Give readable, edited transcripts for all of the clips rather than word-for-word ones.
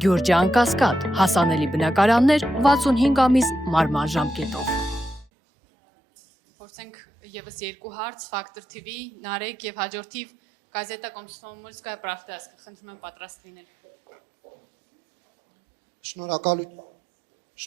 Գյուրջան Կասկադ, հասանելի բնակարաններ 65 ամիս մարման ժամկետով։ Փորձենք եւս երկու հարց Factor TV, Նարեկ եւ հաջորդիվ Գազետա Կոմսոմոլսկայա Պրավդա, խնդրում եմ պատրաստ լինել։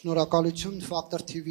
Շնորհակալություն Factor TV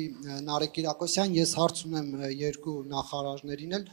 Նարեկ Կիրակոսյան, ես հարց ունեմ երկու նախարարներին էլ։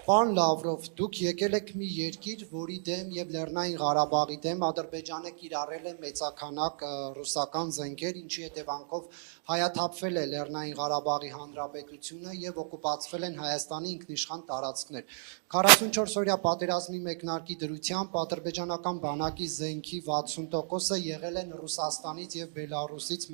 Պարոն Լավրով, դուք եկել եք մի երկիր, որի դեմ եւ Լեռնային Ղարաբաղի դեմ Ադրբեջանը կիրառել է մեծականակ ռուսական զենքեր, ինչի հետևանքով հայաթափվել է Լեռնային Ղարաբաղի Հանրապետությունը եւ օկուպացվել են Հայաստանի ինքնիշխան տարածքներ։ 44-օրյա պատերազմի մեկնարկի դրությամբ ադրբեջանական բանակի զենքի 60%-ը եղել են Ռուսաստանից եւ Բելարուսից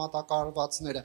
մատակարարվածները։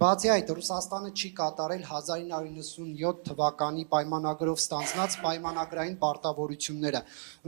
Բացի այդ, Ռուսաստանը չի կատարել 1997 թվականի պայմանագրով ստանձնած պայմանագրային պարտավորությունները։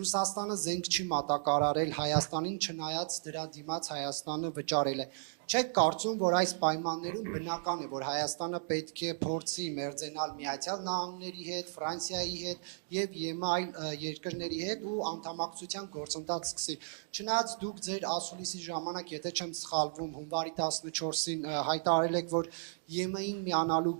Ռուսաստանը զենք չի մատակարարել Հայաստանին, չնայած դրա դիմաց Հայաստանը վճարել է։ Չեք կարծում, որ այս պայմաններում բնական է, որ Հայաստանը պետք է փորձի մերձենալ Միացյալ Նահանգների հետ, Ֆրանսիայի հետ եւ ԵՄ այլ երկրների հետ ու անդամակցության գործընթաց սկսի։ Չնայած դուք ձեր ասուլիսի ժամանակ, եթե չեմ սխալվում, հունվարի 14-ին հայտարարել եք, որ ԵՄ-ին միանալու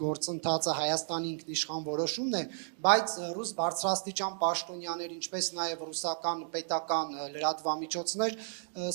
գործընթացը Հայաստանի ինքնիշխան որոշումն է, բայց ռուս բարձրաստիճան պաշտոնյաներ, ինչպես նաև ռուսական պետական լրատվամիջոցներ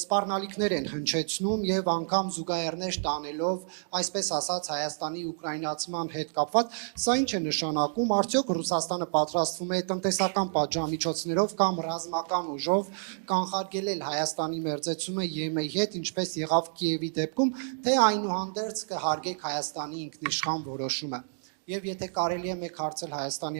սպառնալիքներ են հնչեցնում եւ անգամ զուգահեռներ տանելով, այսպես ասած, Հայաստանի ուկրաինացման հետ կապված, սա ինչ է նշանակում, արդյոք Ռուսաստանը պատրաստվում է տնտեսական պատժամիջոցներով կամ ռազմական ուժով կանխարգելել Հայաստանի մերձեցումը ԵՄ-ի հետ, ինչպես եղավ Կիևի դեպքում, թե այնուհանդերձ կհարգեք Հայաստանի ինքնիշխան որոշումը։ Եվ եթե կարելի է մեկ հարցել Հայաստանի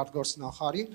արտգործնախարարին,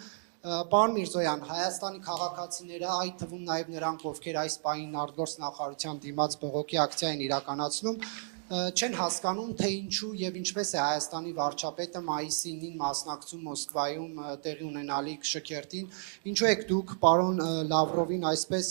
պարոն Միրզոյան, Հայաստանի քաղաքացիները, այդ թվում նաև նրանք, ովքեր այս պահին արտգործնախարարության դիմաց բողոքի ակցիա են իրականացնում, չեն հասկանում, թե ինչու եւ ինչպես է Հայաստանի վարչապետը մայիսի 9-ին մասնակցում Մոսկվայում տեղի ունենալիք շքերթին, ինչու եք դուք պարոն Լավրովին այսպես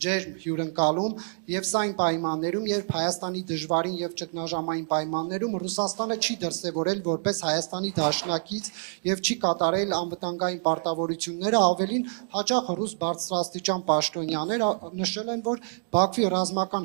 ջերմ հյուրընկալում եւ սա այն պայմաններում, երբ Հայաստանի դժվարին եւ ճգնաժամային պայմաններում Ռուսաստանը չի դրսեւորել որպես Հայաստանի դաշնակից եւ չի կատարել անվտանգային պարտավորությունները, ավելին հաճախ ռուս բարձրաստիճան պաշտոնյաներ նշել են, որ Բաքվի ռազմական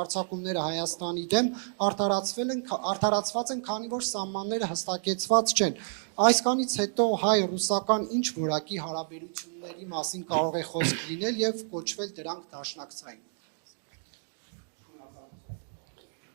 հարձակումները Հայաստանի դեմ արդարացված են, քանի որ սահմանները հստակեցված չեն։ Այսքանից հետո հայ-ռուսական ինչ որակի հարաբերությունների մասին կարող է խոսք լինել եւ կոչվել դրանք դաշնակցային։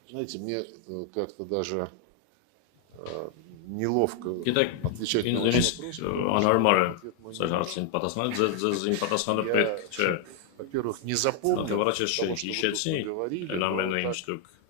Знаете, мне как-то даже неловко отвечать на ваш вопрос. Во-первых, не запомнил того, что вы говорили.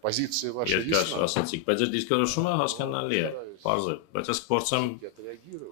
Позиция ваша ясна. Բայց այդ դիսկուրսումը հասկանալի է, բարձր է, բայց ես կփորձեմ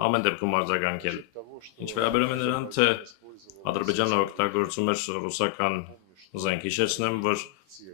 ամեն դեպքում արձագանքել։ Ինչ վերաբերում է նրան, թե Ադրբեջանը օգտագործում էր ռուսական զենք, հիշեցնեմ, որ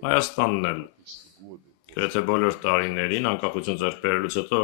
Հայաստանն էլ գրեթե բոլոր տարիներին անկախություն ձեռք բերելուց հետո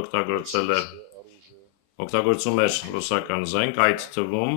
օգտագործում էր ռուսական զենք, այդ թվում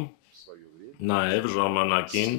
նաև ժամանակին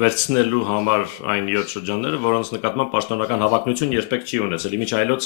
վերցնելու համար այն 7 շրջանները, որոնց նկատմամբ պաշտոնական հավակնություն երբեք չի ունեցել։ Իմիջ այլոց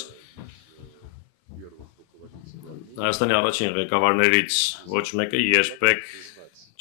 Հայաստանի առաջին ղեկավարներից ոչ մեկը երբեք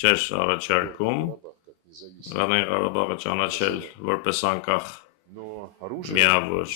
չէր առաջարկում Լեռնային Ղարաբաղը ճանաչել որպես անկախ միավոր,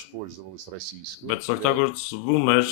բայց օգտագործվում էր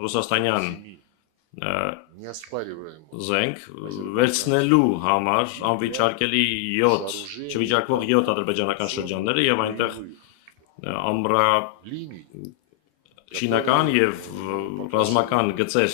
ռուսաստանյան զենք վերցնելու համար անվիճարկելի 7, չվիճարկվող 7 ադրբեջանական շրջանները եւ այնտեղ շինական եւ ռազմական գծեր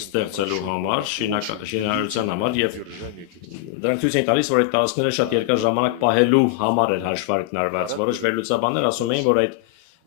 ստեղծելու համար, շինարարության համար եւ դրանք ցույց են տալիս, որ այդ տարածքները շատ երկար ժամանակ պահելու համար էր հաշվարկնարված։ Որոշ վերլուծաբաններ ասում էին, որ այդ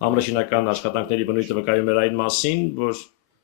ամրաշինական աշխատանքների բնույթը վկայում էր այն մասին, որ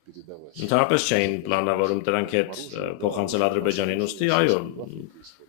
ընդհանրապես չէին պլանավորում դրանք հետ փոխանցել Ադրբեջանին, ուստի այո,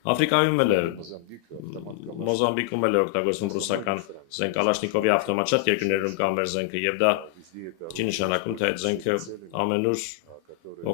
Աֆրիկայում էլ է, Մոզամբիկում էլ է օգտագործվում ռուսական զենք, Կալաշնիկովի ավտոմատ, շատ երկրներում կա մեր զենքը եւ դա չի նշանակում, թե այդ զենքը ամենուր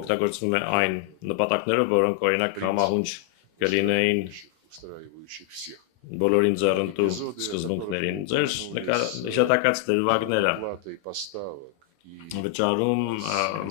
օգտագործվում է այն նպատակներով, որոնք օրինակ համահունչ կլինեին բոլորին ձեռնտու սկզբունքներին։ Ձեր նշատակած դրվագները վճարում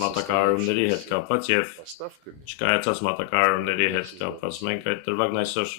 մատակարարումների հետ կապված եւ չկայացած մատակարարումների հետ կապված։ Մենք այդ դրվագն այսօր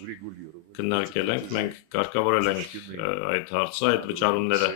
քննարկել ենք, մենք կարգավորել ենք այդ հարցը, այդ վճարումները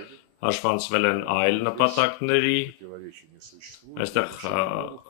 հաշվանցվել են այլ նպատակների, այստեղ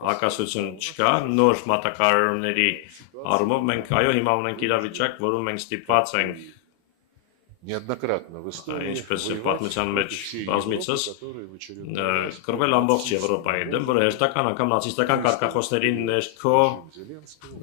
հակասություն չկա, նոր մատակարարումների առումով մենք այո հիմա ունենք իրավիճակ, որում մենք ստիպված ենք неоднократно в истории ինչպես պատմության մեջ բազմիցս կռվել ամբողջ Եվրոպայի դեմ, որը հերթական անգամ նացիստական կարգախոսների ներքո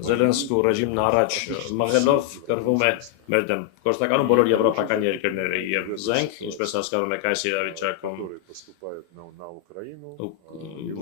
Զելենսկու ռեժիմն առաջ մղելով կռվում է մեր դեմ։ Գործնականում բոլոր եվրոպական երկրները եւ զենք, ինչպես հասկանում եք այս իրավիճակում,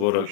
որը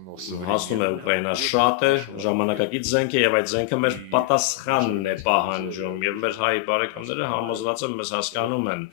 հասնում է Ուկրաինա շատ է, ժամանակակից զենք է եւ այդ զենքը մեր պատասխանն է պահանջում եւ մեր հայ բարեկամները համոզված են մեզ հասկանում են,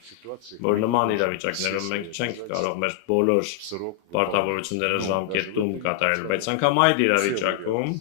որ նման իրավիճակներում մենք չենք կարող մեր բոլոր պարտավորությունները ժամկետում կատարել, բայց անգամ այդ իրավիճակում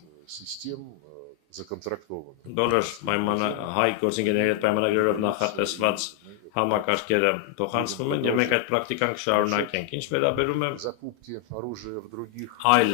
բոլոր հայ գործընկերների հետ պայմանագրերով նախատեսված համակարգերը փոխանցվում են եւ մենք այդ պրակտիկան կշարունակենք։ Ինչ վերաբերում է այլ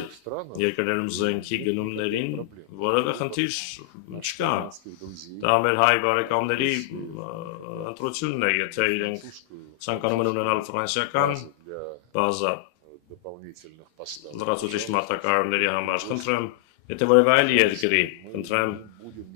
երկրներում զենքի գնումներին, որևէ խնդիր չկա։ Դա մեր հայ բարեկամների ընտրությունն է, եթե իրենք ցանկանում են ունենալ ֆրանսիական բազա լրացուցիչ մատակարարումների համար, խնդրեմ, եթե որևէ այլ երկրի, խնդրեմ,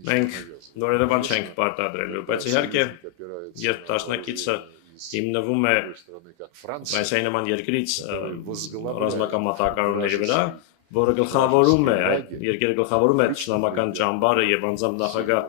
մենք որևէ բան չենք պարտադրելու, բայց իհարկե, երբ դաշնակիցը հիմնվում է Ֆրանսիայի նման երկրից ռազմական մատակարարումների վրա, որը գլխավորում է, այդ երկիրը գլխավորում է ճշնամական ճամբարը եւ անձամբ նախագահ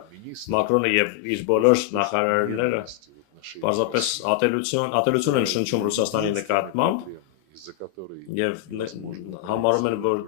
Մակրոնը եւ իր բոլոր նախարարները պարզապես ատելություն են շնչում Ռուսաստանի նկատմամբ եւ համարում են, որ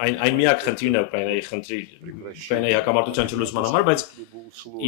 այն միակ խնդիրն է Ուկրաինայի հակամարտության չլուծման համար, բայց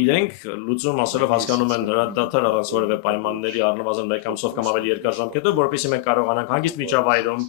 իրենք լուծում ասելով հասկանում են հրադադար առանց որևէ պայմանների առնվազն մեկ ամսով կամ ավելի երկար ժամկետով, որովհետեւ մենք կարողանանք հանգիստ միջավայրում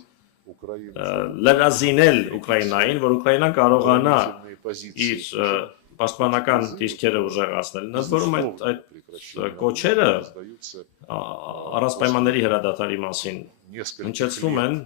լրազինել Ուկրաինային, որ Ուկրաինան կարողանա իր պաշտպանական դիրքերը ուժեղացնել։ Ընդ որում այդ կոչերը առանց պայմանների հրադադարի մասին հնչեցվում են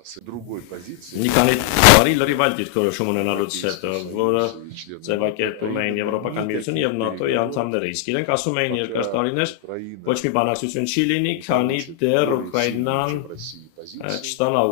մի քանի տարի լրիվ այլ դիրքորոշում ունենալուց հետո, որը ձևակերպում էին Եվրոպական միությունը եւ ՆԱՏՕ-ի անդամները, իսկ իրենք ասում էին երկար տարիներ ոչ մի բանակցություն չի լինի, քանի դեռ Ուկրաինան չստանա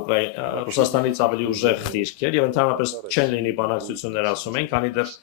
Ռուսաստանից ավելի ուժեղ դիրքեր եւ ընդհանրապես չեն լինի բանակցություններ, ասում են, քանի դեռ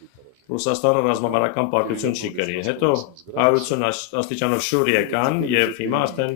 Ռուսաստանը ռազմավարական պարտություն չի կրի։ Հետո 180 աստիճանով շուր եկան եւ հիմա արդեն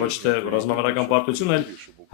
ոչ թե ռազմավարական պարտություն, այլ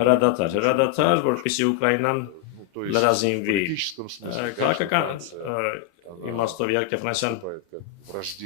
հրադադար, որպեսզի Ուկրաինան լրազինվի։ Քաղաքական իմաստով իհարկե Ֆրանսիան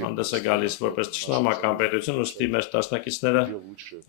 հանդես է գալիս որպես ճշնամական պետություն, ուստի մեր դաշնակիցները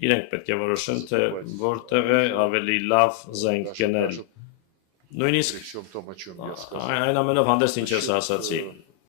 իրենք պետք է որոշեն, թե որտեղ է ավելի լավ զենք գնել։ Նույնիսկ այն ամենով հանդերձ ինչ ես ասացի,